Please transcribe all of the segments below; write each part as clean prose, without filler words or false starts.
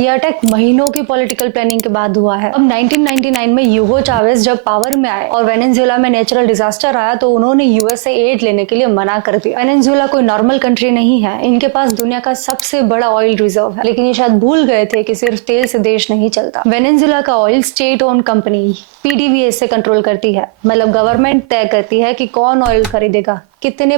ये अटैक महीनों की पॉलिटिकल प्लानिंग के बाद हुआ है। अब 1999 में यूगो चावेज जब पावर में आए और वेनेजुएला में नेचुरल डिजास्टर आया तो उन्होंने यूएस से एड लेने के लिए मना कर दिया। वेनेजुएला कोई नॉर्मल कंट्री नहीं है, इनके पास दुनिया का सबसे बड़ा ऑयल रिजर्व है, लेकिन ये शायद भूल गए थे कि सिर्फ तेल से देश नहीं चलता। वेनेजुएला का oil state own company PDVSA से कंट्रोल करती है, मतलब गवर्नमेंट तय करती है कि कौन ऑयल खरीदेगा, कितने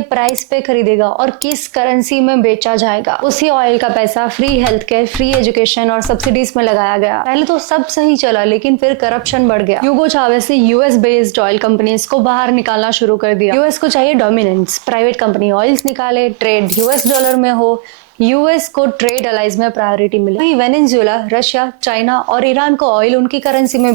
प्राइस पे खरीदेगा और किस करेंसी में बेचा जाएगा। उसी ऑयल का पैसा free health care, free education और सब्सिडीज में लगाया गया। पहले तो सब सही चला, लेकिन फिर करप्शन बढ़ गया। यूगो चावेज ने यूएस बेस्ड ऑयल कंपनीज को बाहर निकालना शुरू कर दिया। यूएस को चाहिए डोमिनेंस, प्राइवेट कंपनी ऑयल्स निकाले, ट्रेड यूएस डॉलर में हो, यूएस को ट्रेड अलाइज में प्रायोरिटी मिले। वहीं वेनेजुएला, रशिया, चाइना और ईरान को ऑयल उनकी करेंसी में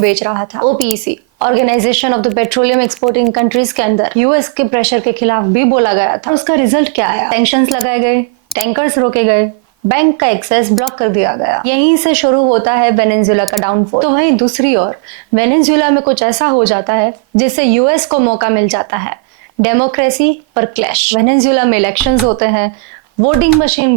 बेच रहा था। OPEC, organisation of the petroleum exporting countries के अंदर यूएस के प्रेशर के खिलाफ भी बोला गया था। उसका रिजल्ट क्या आया? सैंक्शंस लगाए गए, टैंकर्स रोके गए, बैंक का एक्सेस ब्लॉक कर दिया गया। यहीं से शुरू होता है वेनेजुएला का डाउनफॉल। तो वहीं दूसरी ओर वेनेजुएला में कुछ ऐसा हो जाता है जिससे यूएस को मौका मिल जाता है। डेमोक्रेसी पर क्लैश। वेनेजुएला में इलेक्शंस होते हैं, वोटिंग मशीन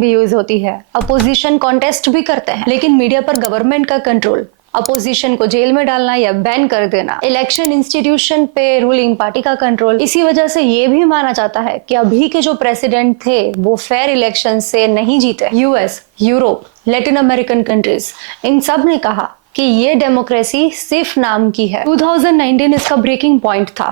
भी यूज होती है, अपोजिशन कॉन्टेस्ट भी करते हैं, लेकिन मीडिया पर गवर्नमेंट का कंट्रोल, अपोजिशन को जेल में डालना या बैन कर देना, इलेक्शन इंस्टीट्यूशन पे रूलिंग पार्टी का कंट्रोल। इसी वजह से ये भी माना जाता है कि अभी के जो प्रेसिडेंट थे वो फेयर इलेक्शन से नहीं जीते। US, Europe, Latin American countries, इन सब ने कहा कि ये डेमोक्रेसी सिर्फ नाम की है। 2019 इसका ब्रेकिंग पॉइंट था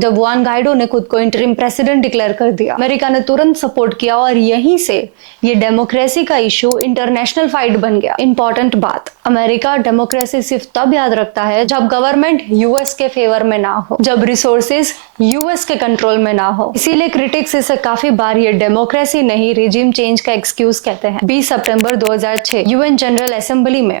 जब जुआन गाइडो ने खुद को इंटरिम प्रेसिडेंट डिक्लेयर कर दिया। अमेरिका ने तुरंत सपोर्ट किया और यहीं से ये डेमोक्रेसी का इशू इंटरनेशनल फाइट बन गया। इंपॉर्टेंट बात, अमेरिका डेमोक्रेसी सिर्फ तब याद रखता है जब गवर्नमेंट यूएस के फेवर में ना हो, जब रिसोर्सेज यूएस के कंट्रोल में ना हो। इसीलिए क्रिटिक्स इसे काफी बार ये डेमोक्रेसी नहीं रिजीम चेंज का एक्सक्यूज कहते हैं। 20 सितंबर 2006 यूएन जनरल असेंबली में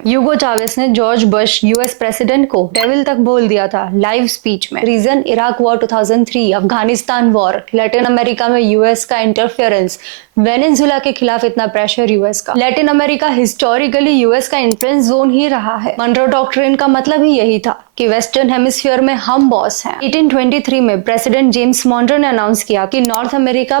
यूगो चावेज ने जॉर्ज बुश यूएस प्रेसिडेंट को डेविल तक बोल दिया था लाइव स्पीच में। Reason, Iraq war 2003, Afghanistan war, Latin America में यूएस का इंटरफेरेंस, वेनेजुएला के खिलाफ इतना प्रेशर यूएस का। लैटिन अमेरिका हिस्टोरिकली यूएस का इन्फ्लुएंस जोन ही रहा है। मनरो डॉक्ट्रिन का मतलब ही यही था कि वेस्टर्न हेमिस्फीयर में हम बॉस हैं। 1823 में प्रेसिडेंट जेम्स मॉन्रो ने अनाउंस किया कि north America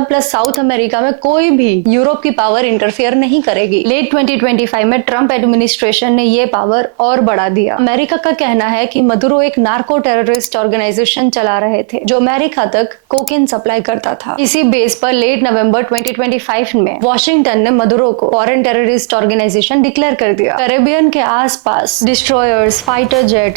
plus south America में कोई भी यूरोप की पावर इंटरफेयर नहीं करेगी। लेट 2025 में ट्रंप एडमिनिस्ट्रेशन ने ये पावर और बढ़ा दिया। अमेरिका का कहना है कि मदुरो एक नार्को टेररिस्ट ऑर्गेनाइजेशन चला रहे थे जो अमेरिका तक कोकेन सप्लाई करता था। इसी बेस पर लेट नवंबर 2025 में वॉशिंगटन ने मदुरो को फॉरेन टेररिस्ट ऑर्गेनाइजेशन डिक्लेयर कर दिया। कैरेबियन के आसपास destroyers, fighter jet,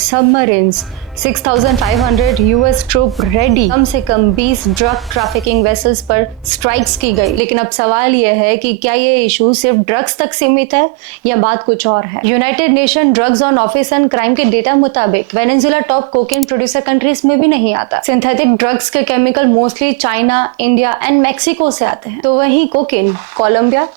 submarines, 6500 US troop ready, कम से कम 20 ड्रग ट्रैफिकिंग वेसल्स पर स्ट्राइक्स की गई। लेकिन अब सवाल यह है कि क्या ये इशू सिर्फ ड्रग्स तक सीमित है या बात कुछ और है। United nation drugs on office and crime के डेटा मुताबिक Venezuela top cocaine producer countries में भी नहीं आता। सिंथेटिक ड्रग्स के chemical mostly China, India and Mexico से आते हैं, तो वहीं कोकेन कोलंबिया,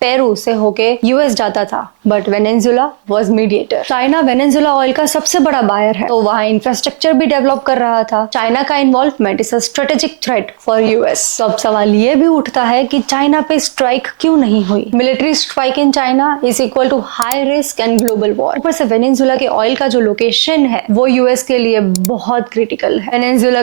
पेरू से होके यूएस जाता था, but Venezuela was mediator. China Venezuela oil का सबसे बड़ा बायर है, तो वहाँ इंफ्रास्ट्रक्चर भी डेवलप कर रहा था। चाइना का involvement is a strategic threat for US. तो अब सवाल ये भी उठता है कि चाइना पे स्ट्राइक क्यों नहीं हुई। Military strike in China is equal to high risk and global war. ऊपर से वेनेजुएला के ऑयल का जो लोकेशन है वो यूएस के लिए बहुत क्रिटिकल है। वेनेजुएला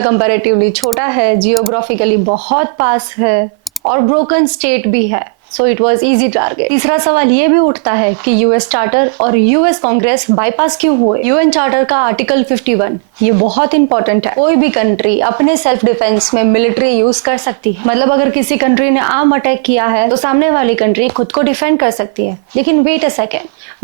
कंपैरेटिवली छोटा है, जियोग्राफिकली बहुत पास है और ब्रोकन स्टेट भी है, so it was easy target. तीसरा सवाल ये भी उठता है कि यूएस चार्टर और यूएस कांग्रेस बाईपास क्यों हुए। यूएन चार्टर का आर्टिकल 51 ये बहुत इंपॉर्टेंट है। कोई भी कंट्री अपने सेल्फ डिफेंस में मिलिट्री यूज कर सकती है, मतलब अगर किसी कंट्री ने आर्म अटैक किया है तो सामने वाली कंट्री खुद को डिफेंड कर सकती है। लेकिन वेट अ सेकेंड,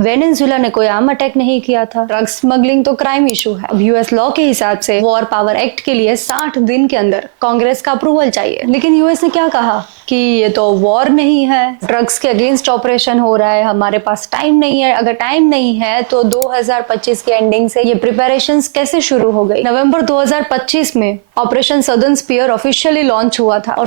वेनेजुएला ने कोई आर्म अटैक नहीं किया था। ड्रग स्मगलिंग तो क्राइम इशू है। अब यूएस लॉ के हिसाब से वॉर पावर एक्ट के लिए 60 दिन के अंदर कांग्रेस का अप्रूवल चाहिए। लेकिन यूएस ने क्या कहा कि ये तो वॉर नहीं है, ड्रग्स के अगेंस्ट ऑपरेशन हो रहा है, हमारे पास टाइम नहीं है। अगर टाइम नहीं है तो 2025 की एंडिंग से ये प्रिपरेशंस कैसे शुरू हो गई। नवंबर 2025 में operation southern spear officially launch हुआ था और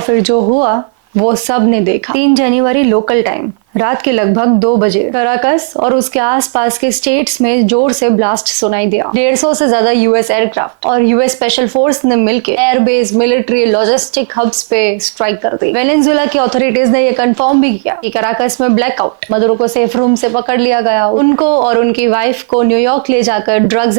फिर जो हुआ वो सब ने देखा। 3 जनवरी लोकल टाइम रात के लगभग 2 बजे कराकस और उसके आसपास के स्टेट्स में जोर से ब्लास्ट सुनाई दिया। 150 से ज्यादा यूएस एयरक्राफ्ट और यूएस स्पेशल फोर्स ने मिलकर एयरबेस, मिलिट्री, लॉजिस्टिक हब्स पे स्ट्राइक कर दी। वेनेजुएला की अथॉरिटीज ने यह कंफर्म भी किया कि कराकस में ब्लैकआउट, मदुरो को सेफ रूम से पकड़ लिया गया। उनको और उनकी वाइफ को न्यूयॉर्क ले जाकर ड्रग्स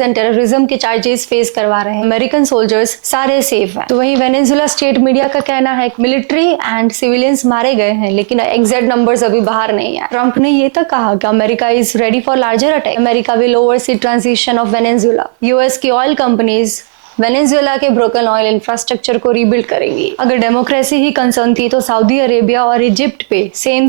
एंड टेररिज्म के चार्जेस फेस करवा रहे हैं। अमेरिकन सोल्जर्स सारे सेफ हैं। तो वहीं वेनेजुएला स्टेट मीडिया का कहना है मिलिट्री एंड सिविलियंस मारे गए हैं, लेकिन एग्जैक्ट नंबर्स अभी बाहर बाहर नहीं आए। ट्रंप ने ये तक कहा कि America is ready for larger attack, America will oversee transition of Venezuela, US की ऑयल कंपनीज वेनेजुएला के ब्रोकन ऑयल इंफ्रास्ट्रक्चर को रीबिल्ड करेंगी। अगर डेमोक्रेसी ही कंसर्न थी तो सऊदी अरेबिया और इजिप्ट पे सेम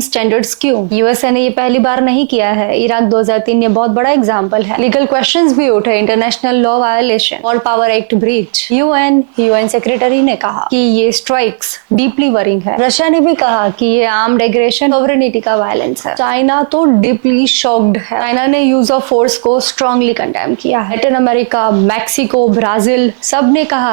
स्टैंडर्ड्स क्यों? यूएसए ने ये पहली बार नहीं किया है। इराक 2003 ये बहुत बड़ा एग्जांपल है। लीगल क्वेश्चंस भी उठे, इंटरनेशनल लॉ वायलेशन और power act breach. UN secretary ने कहा कि ये स्ट्राइक्स डीपली वरिंग है। रशिया ने भी कहा कि ये आर्म्ड एग्रेशन सॉवरेनिटी का वायलेंस है। चाइना तो डीपली शॉक्ड है। चाइना ने यूज ऑफ फोर्स को स्ट्रांगली कंडेम किया है। लैटिन अमेरिका, मैक्सिको, ब्राजील सब ने कहा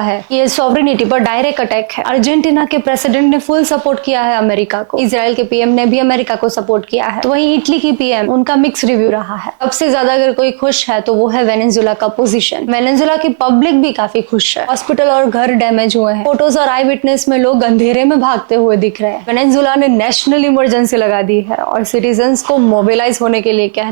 है कि ये सॉवरेनिटी पर डायरेक्ट अटैक है। अर्जेंटीना के प्रेसिडेंट ने फुल सपोर्ट किया है अमेरिका को। इजराइल के पीएम ने भी अमेरिका को सपोर्ट किया है। तो वहीं इटली की पीएम, उनका मिक्स रिव्यू रहा है। सबसे ज्यादा अगर कोई खुश है तो वो है वेनेजुएला का पोजीशन। वेनेजुएला की पब्लिक भी काफी खुश है। हॉस्पिटल और घर डैमेज हुए हैं। फोटोज और आई विटनेस में लोग अंधेरे में भागते हुए दिख रहे हैं। वेनेजुएला ने नेशनल इमरजेंसी लगा दी है और सिटीजन्स को मोबिलाइज होने के लिए कह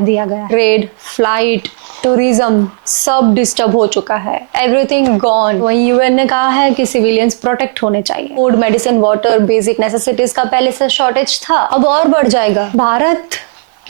दिया गया। ट्रेड, फ्लाइट, टूरिज्म सब डिस्टर्ब हो चुका है। Everything gone. वहीं यूएन ने कहा है कि सिविलियंस प्रोटेक्ट होने चाहिए। Food, medicine, water, basic necessities का पहले से शॉर्टेज था, अब और बढ़ जाएगा। भारत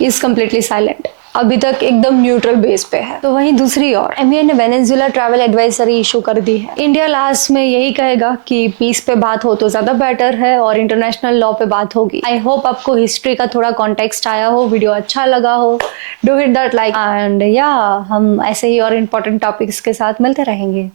इज कम्प्लीटली साइलेंट, अभी तक एकदम न्यूट्रल बेस पे है। तो वहीं दूसरी ओर एमईए ने वेनेजुएला ट्रैवल एडवाइजरी इशू कर दी है। इंडिया लास्ट में यही कहेगा कि पीस पे बात हो तो ज्यादा बेटर है और इंटरनेशनल लॉ पे बात होगी। आई होप आपको हिस्ट्री का थोड़ा कॉन्टेक्स्ट आया हो, वीडियो अच्छा लगा हो। Do hit that like and या हम ऐसे ही और इम्पोर्टेंट टॉपिक्स के साथ मिलते रहेंगे।